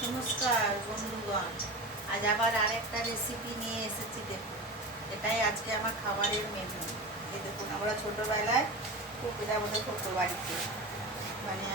নমস্কার বন্ধুগণ, আজ আবার আরেকটা রেসিপি নিয়ে এসেছি। দেখুন, এটাই আজকে আমার খাবারের মেনু। এই দেখুন, আমরা ছোটোবেলায় খুব এটা আমাদের ছোটো বাড়িতে, মানে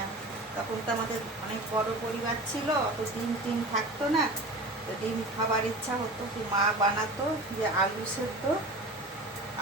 তখন তো আমাদের অনেক বড় পরিবার ছিল, অত ডিম টিম থাকতো না। তো ডিম খাবার ইচ্ছা হতো কি মা বানাতো যে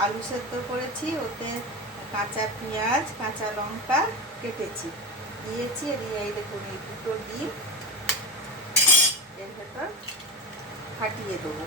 আলু সেদ্ধ করেছি, ওতে কাঁচা পেঁয়াজ কাঁচা লঙ্কা কেটেছি, দিয়েছি। এই দেখুন, এই দুটো ডিম এর ভেতর ফাটিয়ে দেবো।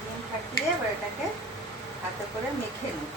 ডিম ফাটিয়ে এবার এটাকে হাতে করে মেখে নেব।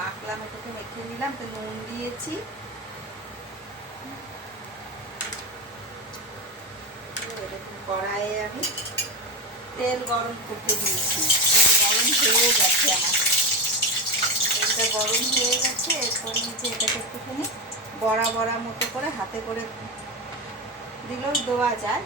মাখলাম, এটাকে মেখে নিলাম, তো নুন দিয়েছি। কড়াইয়ে আমি তেল গরম করতে দিয়েছি, গরম হয়ে গেছে আমার। তেলটা গরম হয়ে গেছে, এরপর নিচে এটাকে একটুখানি বড়া বড়া মতো করে হাতে করে দিলেও দেওয়া যায়।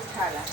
উঠালাম।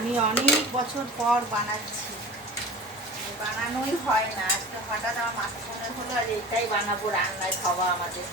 আমি অনেক বছর পর বানাচ্ছি, বানানোই হয় না। আজকে হঠাৎ আমার মাথা মনে হলো আর এটাই বানাবো, রান্নায় খাওয়া আমাদের,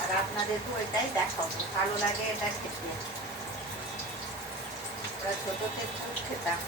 আর আপনাদেরকেও এটাই দেখাবো। ভালো লাগে এটা খেতে, ওরা ছোটোতে খুব খেতাম।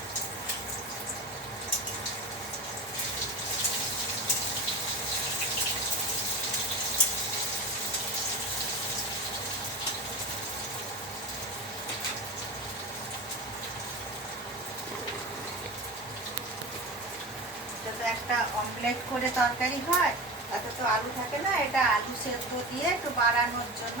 তো একটা অমলেট করে তরকারি হয়, তাতে তো আলু থাকে না, এটা আলু সেদ্ধ দিয়ে একটু বাড়ানোর জন্য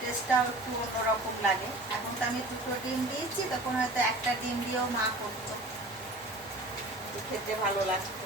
টেস্টটাও একটু অন্যরকম লাগে। এখন তো আমি দুটো ডিম দিয়েছি, তখন হয়তো একটা ডিম দিয়েও মা করতো, খেতে ভালো লাগতো।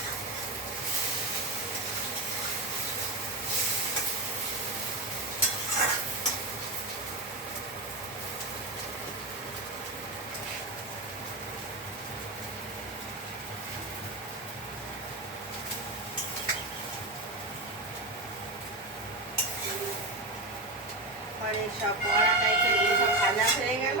সব বড়া টাইপের এগুলো সব ভাজা হয়ে গেল।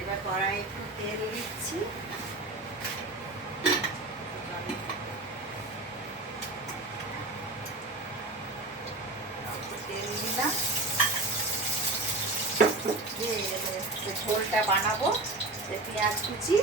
এবার কড়াই একটু তেল দিচ্ছি। তেল দিলাম, যে ঝোলটা বানাবো পেঁয়াজ কুচি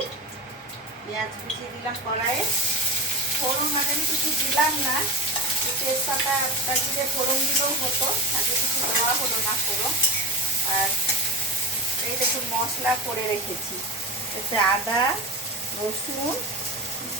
দিলাম কড়াইয়ে। ফোড়ন আগে কিছু দিলাম না, তেজপাতা দিয়ে ফোড়ন দিলেও হতো, আগে কিছু দেওয়া হলো না ফোড়ন। আর এই দেখুন মশলা করে রেখেছি, এতে আদা, রসুন,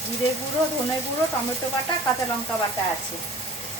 জিরে গুঁড়ো, ধনে গুঁড়ো, টমেটো বাটা, কাঁচা লঙ্কা বাটা আছে,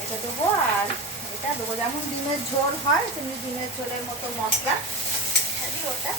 এটা দেবো। আর এটা দেবো যেমন ডিমের ঝোল হয় তেমনি ডিমের ঝোলের মতো মশলা, খালি ওটা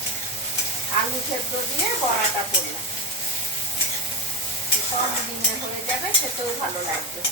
আলু সেদ্ধ দিয়ে বড়াটা করলাম, সব ডিমের হয়ে যাবে, খেতেও ভালো লাগবে।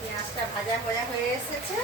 পেঁয়াজটা ভাজা হয়ে এসেছে,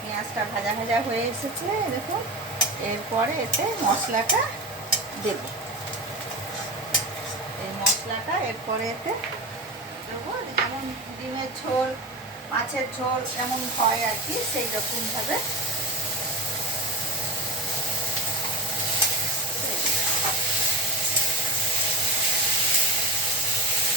পেঁয়াজটা ভাজা হয়ে এসেছে দেখুন। এরপরে এতে মশলাটা দেব, এই মশলাটা এরপরে এতে দেবো, যেমন ডিমের ঝোল, মাছের ঝোল যেমন হয় আর কি, সেই রকমভাবে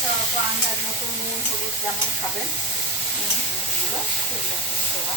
সব আন্দাজ মতো নুন হলুদ যেমন খাবেন নুন হলুদগুলো সেই রকম দেওয়া।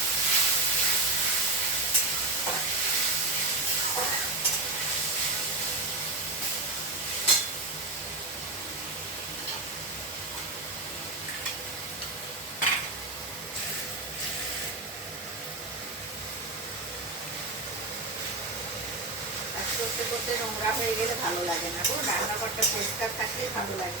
করতে করতে নোংরা হয়ে গেলে ভালো লাগে না, পুরো রান্নাঘরটা পরিষ্কার থাকলে ভালো লাগে।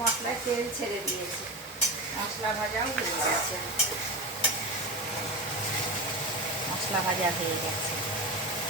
মশলায় তেল ছেড়ে দিয়েছি, মশলা ভাজাও হয়ে গেছে,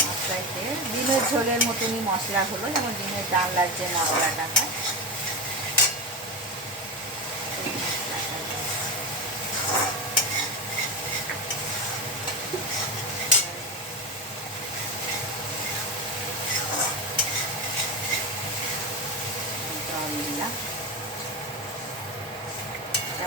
মশলাইতে ডিমের ঝোলের মতনই মশলা হলো, যেমন ডিমের ডালনার যে মশলাটা হয়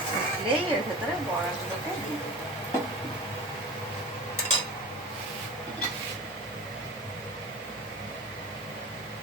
ফুটলেই এর ভেতরে বড়াগুলোকে দিয়ে দেবো।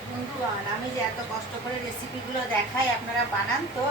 বন্ধুগণ, আমি যে এত কষ্ট করে রেসিপিগুলো দেখাই আপনারা বানান তো,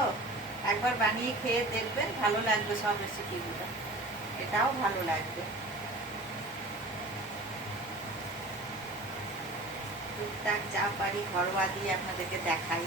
একবার বানিয়ে খেয়ে দেখবেন, ভালো লাগবে সব রেসিপিগুলো, এটাও ভালো লাগবে। টুকটাক যা পারি ঘরোয়া দিয়ে আপনাদেরকে দেখাই।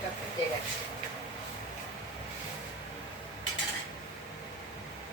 ঝোলটা ফুটে গেছে।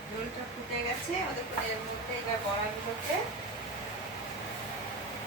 ঝোলটা ফুটে গেছে, ওদের এর মধ্যে এবার বড়াগুলোকে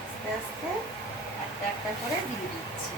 আস্তে আস্তে একটা একটা করে দিয়ে দিচ্ছি।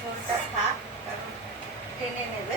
ঝোলটা থাক, কারণ টেনে নেবে,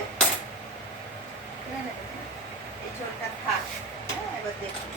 এই ঝোলটা থাক। হ্যাঁ, এবার দেখুন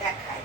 দেখাই।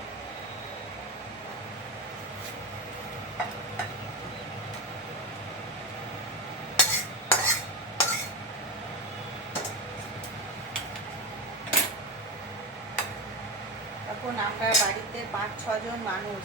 তখন আমরা বাড়িতে 5-6 জন মানুষ,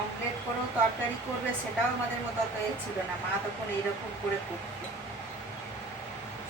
অমলেট করেও তরকারি করবে সেটাও আমাদের মতো অত ছিল না। মা তখন এইরকম করে করতো।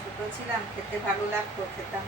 ছোট ছিলাম, খেতে ভালো লাগতো, খেতাম।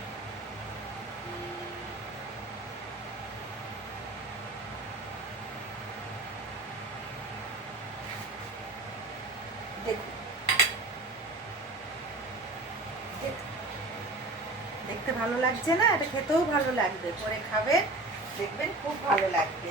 দেখুন, দেখতে ভালো লাগছে না? এটা খেতেও ভালো লাগবে, করে খাবে, দেখবেন খুব ভালো লাগবে।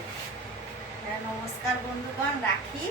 হ্যাঁ, নমস্কার বন্ধুগণ, রাখি।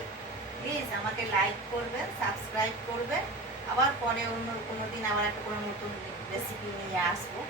প্লিজ আমাকে লাইক করবেন, সাবস্ক্রাইব করবেন। আবার পরে অন্য কোনো দিন আবার একটা কোনো নতুন রেসিপি নিয়ে আসবো।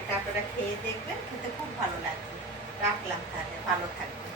এটা আপনারা খেয়ে দেখবেন, খেতে খুব ভালো লাগবে। রাখলাম তাহলে, ভালো থাকবেন।